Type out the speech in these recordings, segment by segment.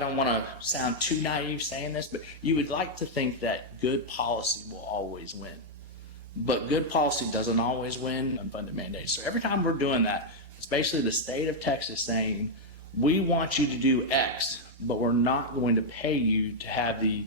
don't want to sound too naive saying this, but you would like to think that good policy will always win. But good policy doesn't always win unfunded mandates. So every time we're doing that, it's basically the state of Texas saying, we want you to do X, but we're not going to pay you to have the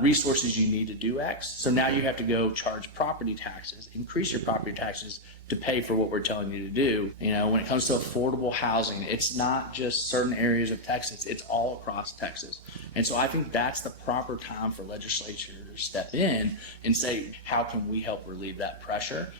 resources you need to do X. So now you have to go charge property taxes, increase your property taxes to pay for what we're telling you to do. You know, when it comes to affordable housing, it's not just certain areas of Texas, it's all across Texas. And so I think that's the proper time for legislature to step in and say, how can we help relieve that pressure?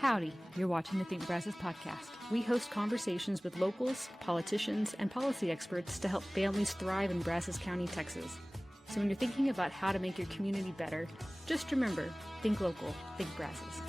Howdy, you're watching the Think Brazos Podcast. We host conversations with locals, politicians, and policy experts to help families thrive in Brazos County, Texas. So when you're thinking about how to make your community better, just remember, think local, think Brazos.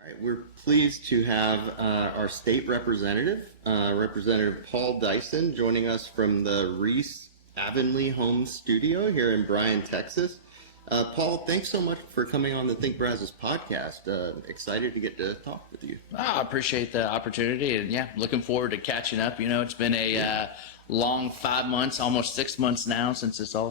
All right, we're pleased to have our state representative, Representative Paul Dyson, joining us from the Reese Avonley Homes Studio here in Bryan, Texas. Paul, thanks so much for coming on the Think Brazos podcast. Excited to get to talk with you. I appreciate the opportunity, and yeah, looking forward to catching up. You know, it's been a long 5 months, almost 6 months now since this all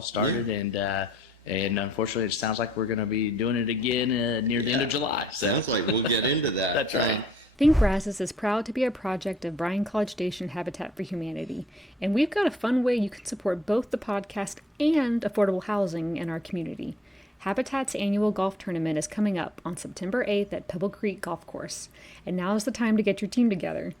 started, and unfortunately, it sounds like we're going to be doing it again near the end of July. So. Sounds like we'll get into that. That's right. Think Brazos is proud to be a project of Bryan College Station Habitat for Humanity, and we've got a fun way you can support both the podcast and affordable housing in our community. Habitat's annual golf tournament is coming up on September 8th at Pebble Creek Golf Course, and now is the time to get your team together.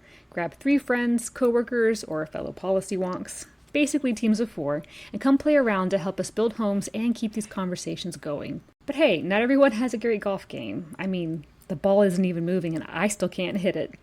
Grab 3 friends, coworkers, or fellow policy wonks, basically teams of 4, and come play around to help us build homes and keep these conversations going. But hey, not everyone has a great golf game. I mean, the ball isn't even moving and I still can't hit it.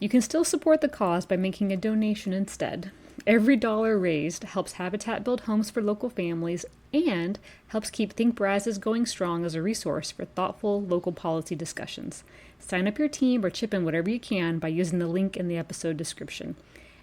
You can still support the cause by making a donation instead. Every dollar raised helps Habitat build homes for local families and helps keep Think Brazos going strong as a resource for thoughtful local policy discussions. Sign up your team or chip in whatever you can by using the link in the episode description.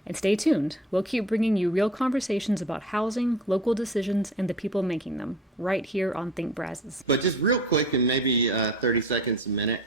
And stay tuned. We'll keep bringing you real conversations about housing, local decisions, and the people making them, right here on Think Brazos. But just real quick, and maybe 30 seconds a minute,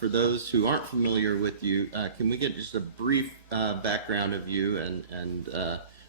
for those who aren't familiar with you, can we get just a brief background of you and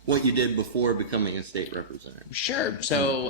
what you did before becoming a state representative? Sure. So,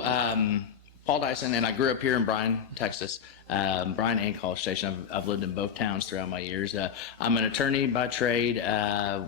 Paul Dyson, and I grew up here in Bryan, Texas. Bryan and College Station. I've lived in both towns throughout my years. I'm an attorney by trade.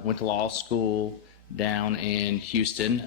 Went to law school down in Houston.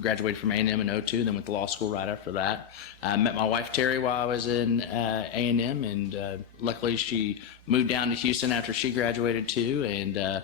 Graduated from A&M in 2002, then went to law school right after that. Met my wife Terry while I was in A&M, and luckily she moved down to Houston after she graduated too. And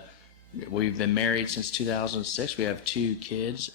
we've been married since 2006. We have 2 kids,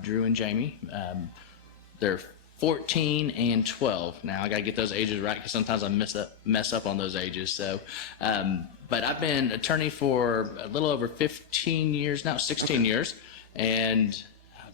Drew and Jamie. They're 14 and 12. Now I got to get those ages right because sometimes I mess up on those ages. So, but I've been attorney for a little over 15 years now, 16 years, and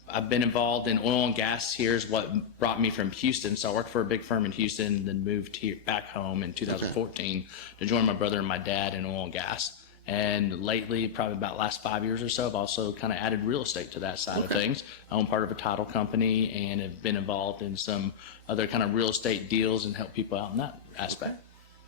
I've been involved in oil and gas. Here's what brought me from Houston. So I worked for a big firm in Houston, then moved here back home in 2014 to join my brother and my dad in oil and gas. And lately, probably about the last 5 years or so, I've also kind of added real estate to that side of things. I own part of a title company and have been involved in some other kind of real estate deals and help people out in that aspect.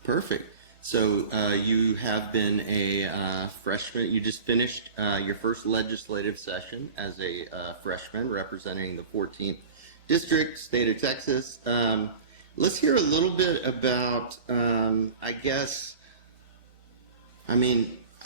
Perfect. So you have been a freshman. You just finished your first legislative session as a freshman representing the 14th District, state of Texas. Let's hear a little bit about,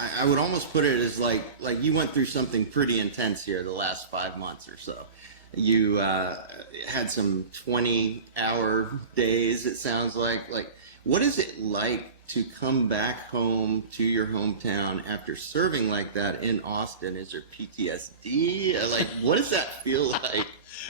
I would almost put it as like you went through something pretty intense here the last 5 months or so. You had some 20-hour days, it sounds like. Like, what is it like to come back home to your hometown after serving like that in Austin? Is there PTSD? Like, what does that feel like?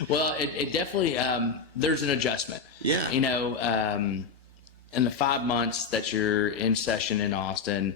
Well, it definitely, there's an adjustment. Yeah. You know, in the 5 months that you're in session in Austin,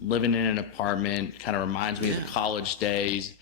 living in an apartment kind of reminds me of the college days,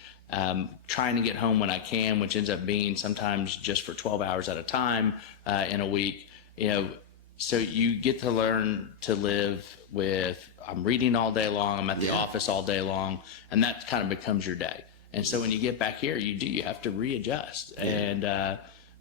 trying to get home when I can, which ends up being sometimes just for 12 hours at a time in a week. You know, so you get to learn to live with, I'm reading all day long, I'm at the office all day long, and that kind of becomes your day. And so when you get back here, you have to readjust. And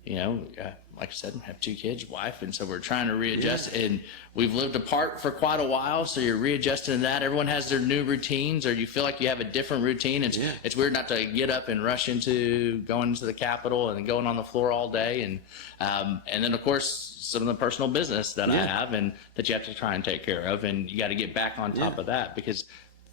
like I said, have 2 kids, wife, and so we're trying to readjust. And we've lived apart for quite a while, so you're readjusting to that. Everyone has their new routines, or you feel like you have a different routine. It's weird not to get up and rush into going into the Capitol and going on the floor all day, and then of course some of the personal business that I have and that you have to try and take care of, and you got to get back on top of that, because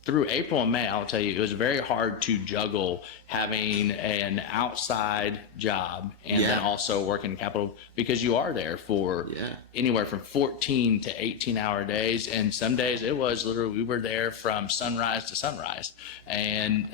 through April and May, I'll tell you, it was very hard to juggle having an outside job and then also working in Capitol, because you are there for anywhere from 14 to 18-hour days. And some days it was literally, we were there from sunrise to sunrise. And,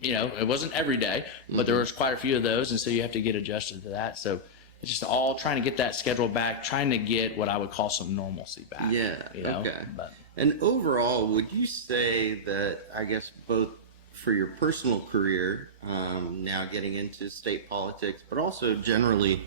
it wasn't every day, but there was quite a few of those. And so you have to get adjusted to that. So it's just all trying to get that schedule back, trying to get what I would call some normalcy back. Okay. And overall, would you say that, I guess, both for your personal career, now getting into state politics, but also generally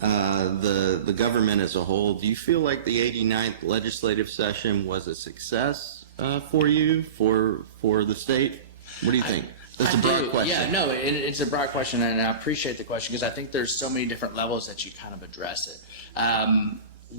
the government as a whole, do you feel like the 89th legislative session was a success for you, for the state? What do you think? That's a broad question. Yeah, no, it's a broad question, and I appreciate the question, because I think there's so many different levels that you kind of address it.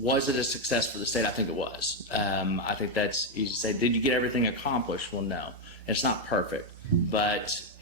Was it a success for the state? I think it was. I think that's easy to say. Did you get everything accomplished? Well, no. It's not perfect.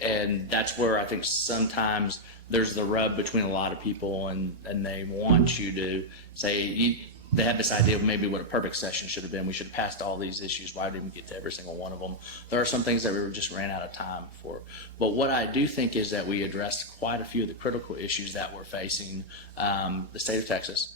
And that's where I think sometimes there's the rub between a lot of people, and they want you to say, they have this idea of maybe what a perfect session should have been. We should have passed all these issues. Why didn't we get to every single one of them? There are some things that we just ran out of time for. But what I do think is that we addressed quite a few of the critical issues that we're facing the state of Texas.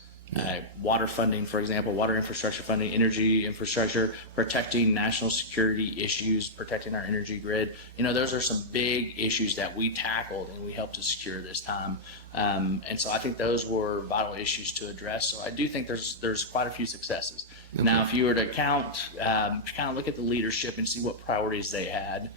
Water funding, for example, water infrastructure funding, energy infrastructure, protecting national security issues, protecting our energy grid. Those are some big issues that we tackled and we helped to secure this time. And so I think those were vital issues to address. So I do think there's quite a few successes. Okay. Now, if you were to kind of look at the leadership and see what priorities they had,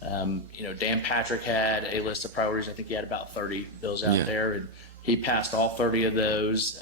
Dan Patrick had a list of priorities. I think he had about 30 bills out there, and he passed all 30 of those.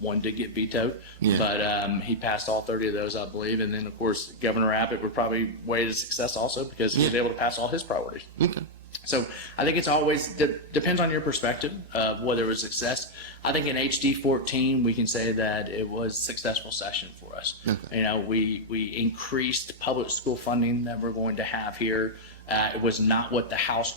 One did get vetoed, but he passed all 30 of those, I believe. And then, of course, Governor Abbott would probably weigh a success also, because he was able to pass all his priorities. Okay. So I think it's always depends on your perspective of whether it was success. I think in HD 14 we can say that it was a successful session for us. Okay. We increased public school funding that we're going to have here. It was not what the House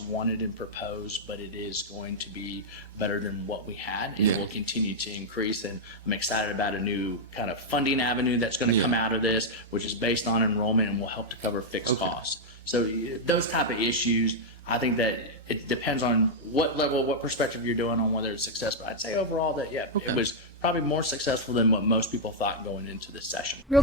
wanted and proposed, but it is going to be better than what we had, and it will continue to increase. And I'm excited about a new kind of funding avenue that's going to come out of this, which is based on enrollment and will help to cover fixed costs. So those type of issues, I think that it depends on what level, what perspective you're doing on whether it's successful. I'd say overall that, it was probably more successful than what most people thought going into this session. Real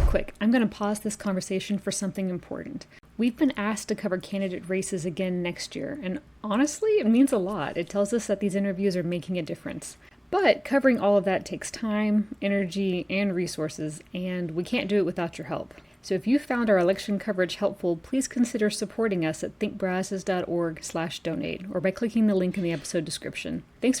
quick, I'm going to pause this conversation for something important. We've been asked to cover candidate races again next year, and honestly, it means a lot. It tells us that these interviews are making a difference. But covering all of that takes time, energy, and resources, and we can't do it without your help. So if you found our election coverage helpful, please consider supporting us at thinkbrazos.org/donate or by clicking the link in the episode description. Thanks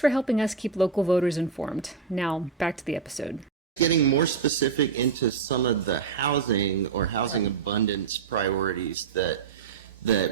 for helping us keep local voters informed. Now, back to the episode. Getting more specific into some of the housing or housing abundance priorities that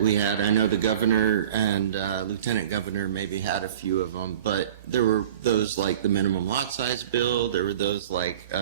we had. I know the governor and lieutenant governor maybe had a few of them, but there were those like the minimum lot size bill. There were those like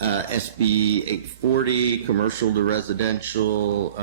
SB 840, commercial to residential,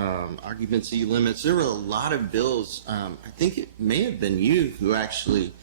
occupancy limits. There were a lot of bills. I think it may have been you who actually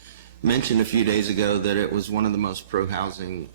mentioned a few days ago that it was one of the most pro-housing,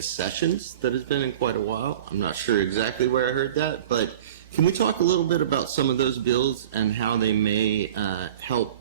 sessions that has been in quite a while. I'm not sure exactly where I heard that, but can we talk a little bit about some of those bills and how they may help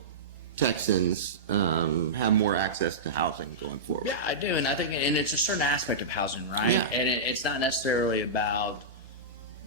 Texans have more access to housing going forward? Yeah, I do, and I think, and it's a certain aspect of housing, right? Yeah. And it's not necessarily about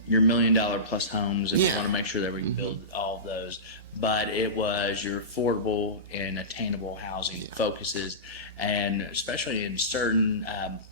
your $1 million plus homes, and you want to make sure that we can build all of those, but it was your affordable and attainable housing focuses, and especially in certain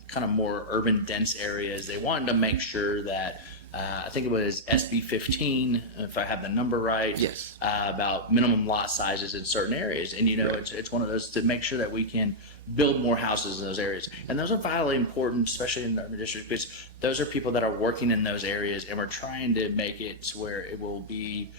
kind of more urban dense areas, they wanted to make sure that I think it was SB 15, if I have the number right. Yes. About minimum lot sizes in certain areas, and it's one of those to make sure that we can build more houses in those areas, and those are vitally important, especially in the urban district, because those are people that are working in those areas, and we're trying to make it to where it will be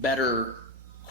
better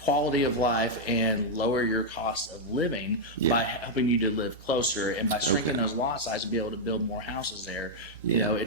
quality of life and lower your cost of living by helping you to live closer, and by shrinking those lot sizes to be able to build more houses there. You know,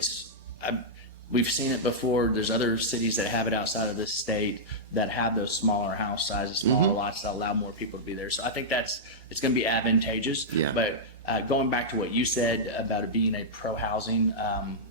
we've seen it before. There's other cities that have it outside of this state that have those smaller house sizes, smaller lots that allow more people to be there. So I think it's going to be advantageous. Yeah. But going back to what you said about it being a pro-housing,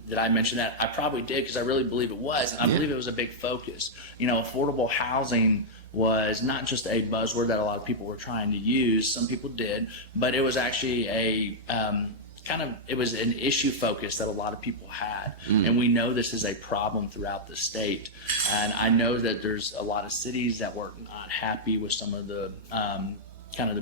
did I mention that? I probably did, because I really believe it was, and I believe it was a big focus. You know, affordable housing was not just a buzzword that a lot of people were trying to use. Some people did, but it was actually it was an issue focus that a lot of people had. And we know this is a problem throughout the state. And I know that there's a lot of cities that were not happy with some of the kind of the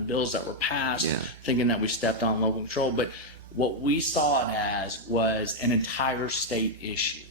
bills that were passed, thinking that we stepped on local control. But what we saw it as was an entire state issue.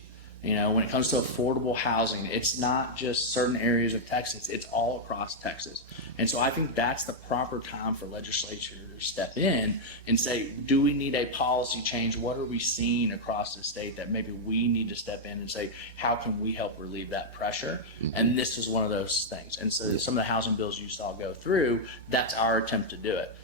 You know, when it comes to affordable housing, it's not just certain areas of Texas, it's all across Texas. And so I think that's the proper time for legislature to step in and say, do we need a policy change? What are we seeing across the state that maybe we need to step in and say, how can we help relieve that pressure? And this is one of those things. And so some of the housing bills you saw go through, that's our attempt to do it.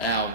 Now,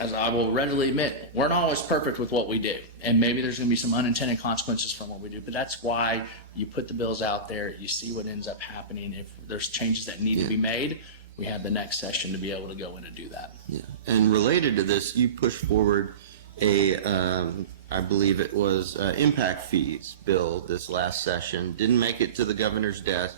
as I will readily admit, we're not always perfect with what we do. And maybe there's going to be some unintended consequences from what we do. But that's why you put the bills out there, you see what ends up happening. If there's changes that need to be made, we have the next session to be able to go in and do that. Yeah. And related to this, you pushed forward I believe it was impact fees bill this last session. Didn't make it to the governor's desk.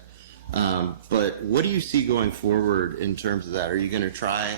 But what do you see going forward in terms of that? Are you going to try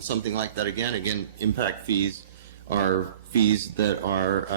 something like that again? Again, impact fees are fees that are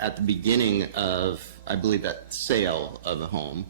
at the beginning of, I believe, that sale of a home,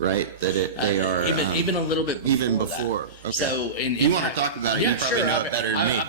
right? That they are even a little bit before even before. That. Okay. So you want to talk about it? You probably know it better than me.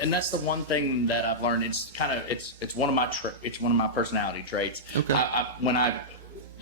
And that's the one thing that I've learned. It's kind of it's one of my personality traits. Okay. When I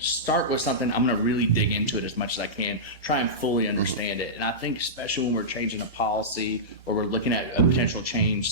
start with something, I'm going to really dig into it as much as I can, try and fully understand it. And I think especially when we're changing a policy or we're looking at a potential change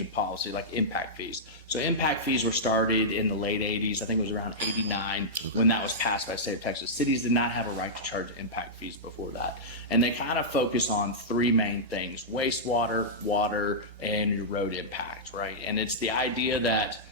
of policy, like impact fees. So impact fees were started in the late 80s. I think it was around 89 when that was passed by the state of Texas. Cities did not have a right to charge impact fees before that. And they kind of focus on three main things: wastewater, water, and road impact, right? And it's the idea that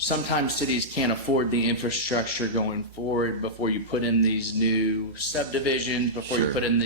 sometimes cities can't afford the infrastructure going forward before you put in these new subdivisions, before you put in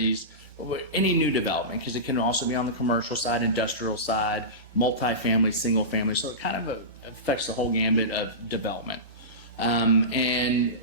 any new development, because it can also be on the commercial side, industrial side, multifamily, single family. So it kind of affects the whole gambit of development. And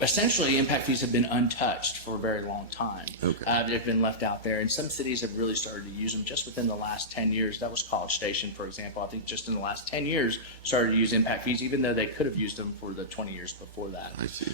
essentially, impact fees have been untouched for a very long time. Okay. They've been left out there, and some cities have really started to use them just within the last 10 years. That was College Station, for example. I think just in the last 10 years started to use impact fees, even though they could have used them for the 20 years before that. I see.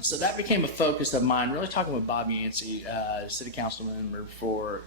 So that became a focus of mine, really talking with Bob Yancey, city council member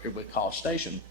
with College Station.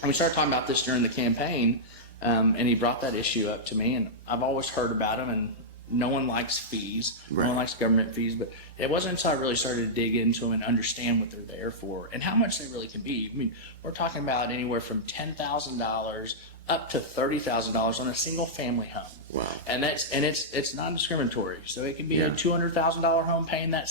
And we started talking about this during the campaign, and he brought that issue up to me, and I've always heard about him, and no one likes fees. Right. No one likes government fees. But it wasn't until I really started to dig into them and understand what they're there for and how much they really can be. I mean, we're talking about anywhere from $10,000 up to $30,000 on a single family home. Wow. And it's non-discriminatory. So it can be a $200,000 home paying that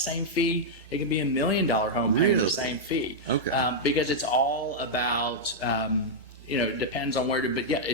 same fee. It can be $1 million home paying the same fee. Okay. Because it's all about, it depends on where to, but yeah,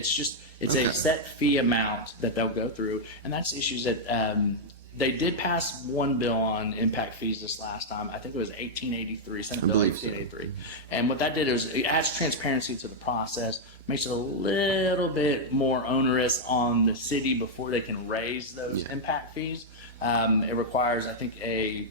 it's a set fee amount that they'll go through, and that's issues that they did pass one bill on impact fees this last time. I think it was 1883, Senate Bill 1883. So. And what that did is it adds transparency to the process, makes it a little bit more onerous on the city before they can raise those impact fees. It requires, I think, a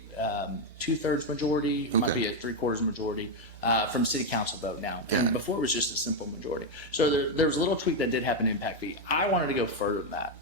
2/3 majority, it might be a 3/4 majority from city council vote now. And before it was just a simple majority. So there was a little tweak that did happen to impact fee. I wanted to go further than that.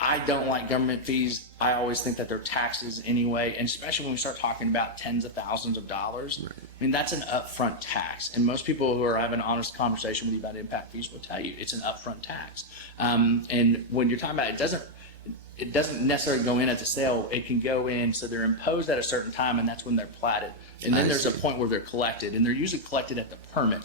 I don't like government fees. I always think that they're taxes anyway, and especially when we start talking about tens of thousands of dollars. Right. I mean, that's an upfront tax, and most people who are having an honest conversation with you about impact fees will tell you it's an upfront tax. And when you're talking about it doesn't necessarily go in at the sale. It can go in, so they're imposed at a certain time, and that's when they're platted. And then there's a point where they're collected, and they're usually collected at the permit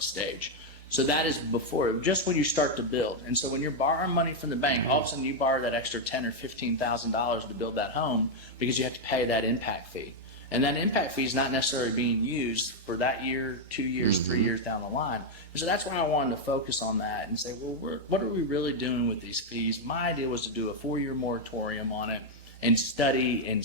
stage. So that is before, just when you start to build. And so when you're borrowing money from the bank, all of a sudden you borrow that extra $10,000 or $15,000 to build that home because you have to pay that impact fee. And that impact fee is not necessarily being used for that year, 2 years, 3 years down the line. And so that's why I wanted to focus on that and say, well, what are we really doing with these fees? My idea was to do a 4-year moratorium on it and study and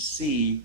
see,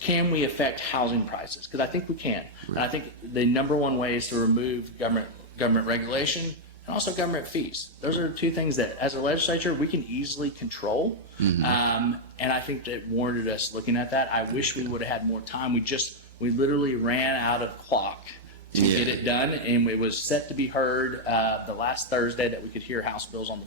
can we affect housing prices? Because I think we can. And I think the number one way is to remove government regulation and also government fees. Those are 2 things that, as a legislature, we can easily control. And I think that warranted us looking at that. I wish we would have had more time. We literally ran out of clock to get it done, and it was set to be heard the last Thursday that we could hear House bills on the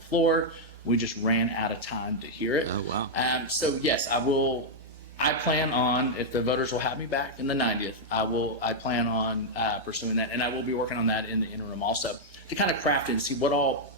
floor. We just ran out of time to hear it. Oh, wow. So yes, I plan on, if the voters will have me back in the 90th, I plan on pursuing that, and I will be working on that in the interim also to kind of craft it and see what all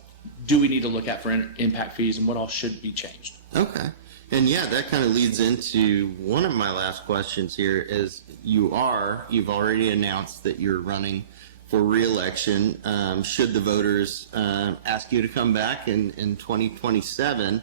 do we need to look at for impact fees and what all should be changed. Okay. And yeah, that kind of leads into one of my last questions here is you've already announced that you're running for re-election. Should the voters ask you to come back in 2027,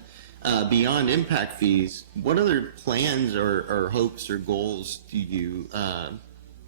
beyond impact fees, what other plans or hopes or goals do you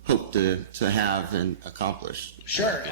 hope to have and accomplish? Sure.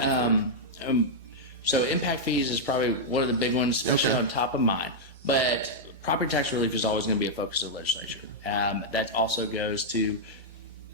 So impact fees is probably one of the big ones, especially on top of mind. But property tax relief is always going to be a focus of the legislature. That also goes to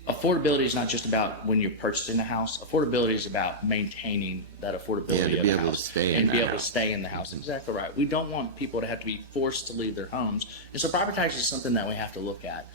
affordability is not just about when you're purchasing a house. Affordability is about maintaining that affordability of the house and be able to stay in the house. Exactly right. We don't want people to have to be forced to leave their homes. And so property tax is something that we have to look at.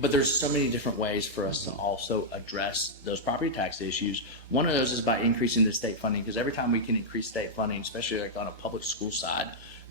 But there's so many different ways for us to also address those property tax issues. One of those is by increasing the state funding, because every time we can increase state funding, especially like on a public school side,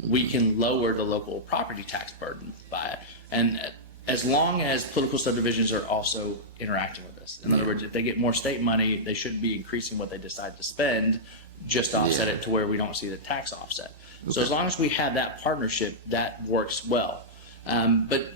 we can lower the local property tax burden by it. And as long as political subdivisions are also interacting with us. In other words, if they get more state money, they should be increasing what they decide to spend just to offset it to where we don't see the tax offset. So as long as we have that partnership, that works well. But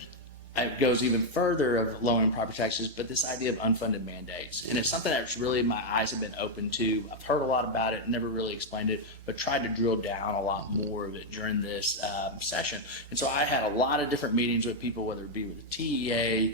it goes even further of lowering property taxes, but this idea of unfunded mandates. And it's something that's really my eyes have been open to. I've heard a lot about it, never really explained it, but tried to drill down a lot more of it during this session. And so I had a lot of different meetings with people, whether it be with the TEA,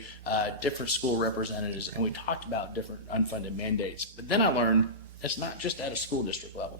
different school representatives, and we talked about different unfunded mandates. But then I learned it's not just at a school district level.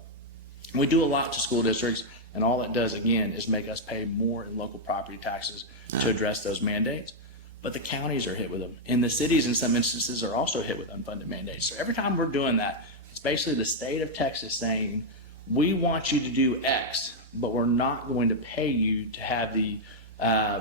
We do a lot to school districts, and all that does, again, is make us pay more in local property taxes to address those mandates. But the counties are hit with them. And the cities, in some instances, are also hit with unfunded mandates. So every time we're doing that, it's basically the state of Texas saying, we want you to do X, but we're not going to pay you to have the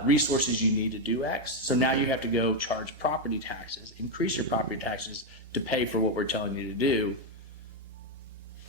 resources you need to do X. So now you have to go charge property taxes, increase your property taxes to pay for what we're telling you to do.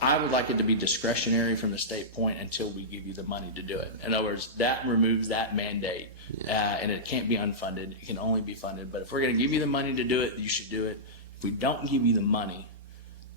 I would like it to be discretionary from the state point until we give you the money to do it. In other words, that removes that mandate, and it can't be unfunded. It can only be funded. But if we're going to give you the money to do it, you should do it. If we don't give you the money,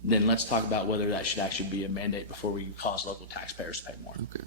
then let's talk about whether that should actually be a mandate before we cause local taxpayers to pay more. Okay.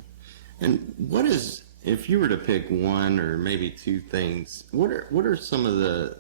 And what is, if you were to pick one or maybe 2 things, what are some of the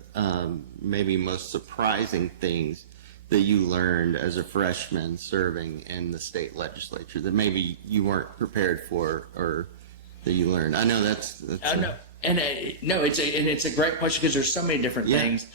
maybe most surprising things that you learned as a freshman serving in the state legislature that maybe you weren't prepared for, or that you learned? I know that's no, it's a great question because there's so many different things.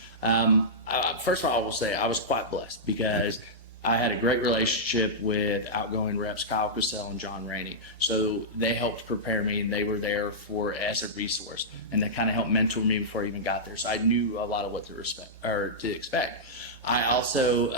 First of all, I will say I was quite blessed because I had a great relationship with outgoing reps Kyle Cassell and John Rainey. So they helped prepare me, and they were there as a resource, and they kind of helped mentor me before I even got there. So I knew a lot of what to expect. I also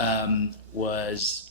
was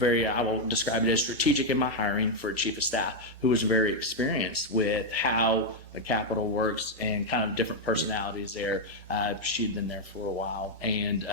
I will describe it as strategic in my hiring for a chief of staff who was very experienced with how the Capitol works and kind of different personalities there. She had been there for a while, and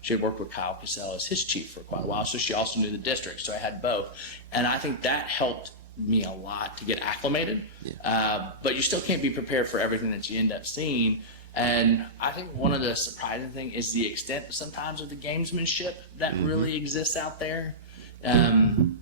she had worked with Kyle Cassell as his chief for quite a while, so she also knew the district, so I had both. And I think that helped me a lot to get acclimated, but you still can't be prepared for everything that you end up seeing. And I think one of the surprising things is the extent sometimes of the gamesmanship that really exists out there. And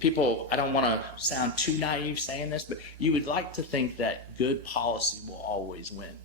people, I don't want to sound too naive saying this, but you would like to think that good policy will always win.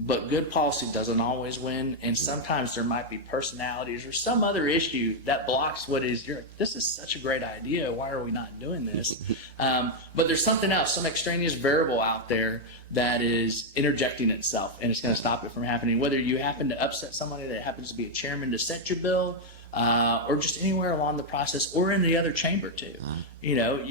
But good policy doesn't always win, and sometimes there might be personalities or some other issue that blocks what is. You're like, this is such a great idea. Why are we not doing this? But there's something else, some extraneous variable out there that is interjecting itself, and it's going to stop it from happening. Whether you happen to upset somebody that happens to be a chairman to set your bill, or just anywhere along the process, or in the other chamber too. You know,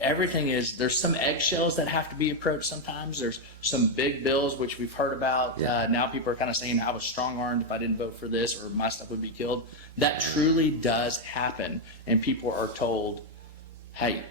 everything is, there's some eggshells that have to be approached sometimes. There's some big bills, which we've heard about. Now people are kind of saying, I was strong-armed if I didn't vote for this, or my stuff would be killed. That truly does happen, and people are told, hey,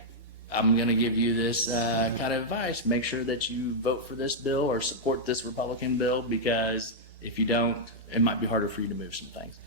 I'm going to give you this kind of advice. Make sure that you vote for this bill or support this Republican bill, because if you don't, it might be harder for you to move some things.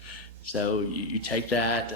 So you take that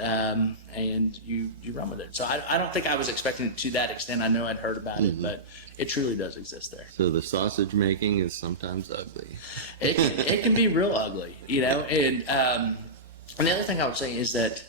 and you run with it. So I don't think I was expecting it to that extent. I know I'd heard about it, but it truly does exist there. So the sausage making is sometimes ugly. It can be real ugly, you know. And the other thing I would say is that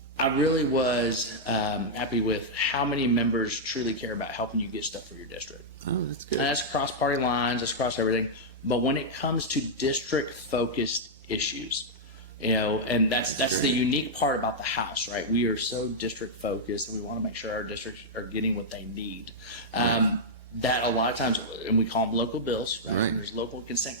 I really was happy with how many members truly care about helping you get stuff for your district. Oh, that's good. And that's across party lines, that's across everything. But when it comes to district-focused issues, you know, and that's the unique part about the House, right? We are so district-focused, and we want to make sure our districts are getting what they need. That a lot of times, and we call them local bills, right? Right. There's local consent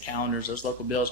calendars, those local bills.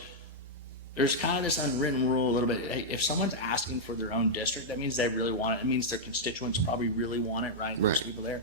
There's kind of this unwritten rule a little bit. Hey, if someone's asking for their own district, that means they really want it. It means their constituents probably really want it, right? There's people there.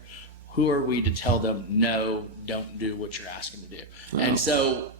Who are we to tell them, no, don't do what you're asking to do? Wow.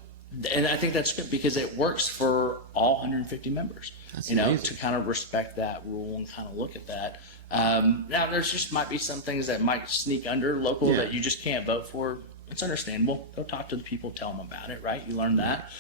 And I think that's good, because it works for all 150 members, that's amazing. To kind of respect that rule and kind of look at that. Now, there's just might be some things that might sneak under local that you just can't vote for. It's understandable. Go talk to the people, tell them about it, right? You learn that.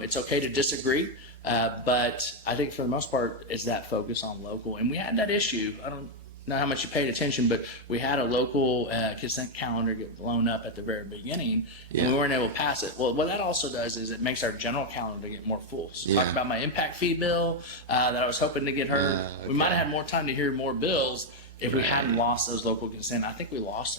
It's okay to disagree, but I think for the most part, it's that focus on local. And we had that issue. I don't know how much you paid attention, but we had a local consent calendar get blown up at the very beginning, and we weren't able to pass it. Well, what that also does is it makes our general calendar get more full. So talk about my impact fee bill that I was hoping to get heard. We might have had more time to hear more bills if we hadn't lost those local consent. I think we lost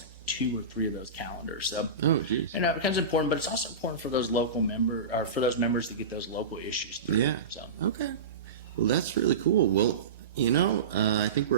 like 2 or 3 of those calendars. So it becomes important, but it's also important for those local members to get those local issues through. Yeah. So okay. Well, that's really cool. Well, you know, I think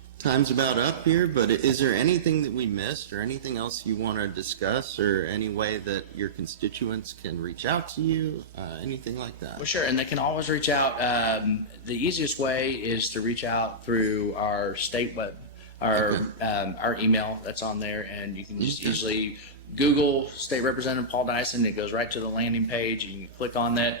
time's about up here, but is there anything that we missed or anything else you want to discuss, or any way that your constituents can reach out to you, anything like that? Well, sure, and they can always reach out. The easiest way is to reach out through our state web, our email that's on there, and you can just easily Google State Representative Paul Dyson. It goes right to the landing page. You can click on that,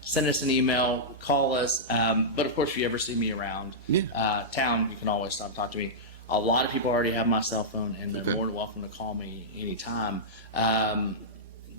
send us an email, call us. But of course, if you ever see me around town, you can always stop and talk to me. A lot of people already have my cell phone, and they're more than welcome to call me anytime.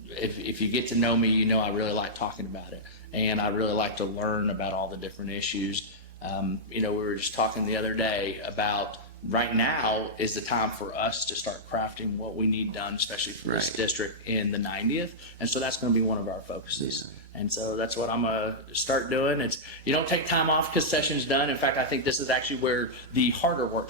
If you get to know me, you know I really like talking about it, and I really like to learn about all the different issues. You know, we were just talking the other day about right now is the time for us to start crafting what we need done, especially for this district in the 90th. And so that's going to be one of our focuses. And so that's what I'm going to start doing. You don't take time off because session's done. In fact, I think this is actually where the harder work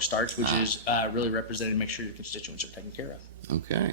starts, which is really representing, make sure your constituents are taken care of. Okay.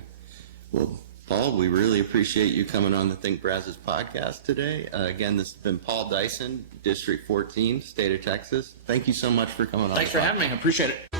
Well, Paul, we really appreciate you coming on the Think Brazos podcast today. Again, this has been Paul Dyson, District 14, State of Texas. Thank you so much for coming on. Thanks for having me. I appreciate it.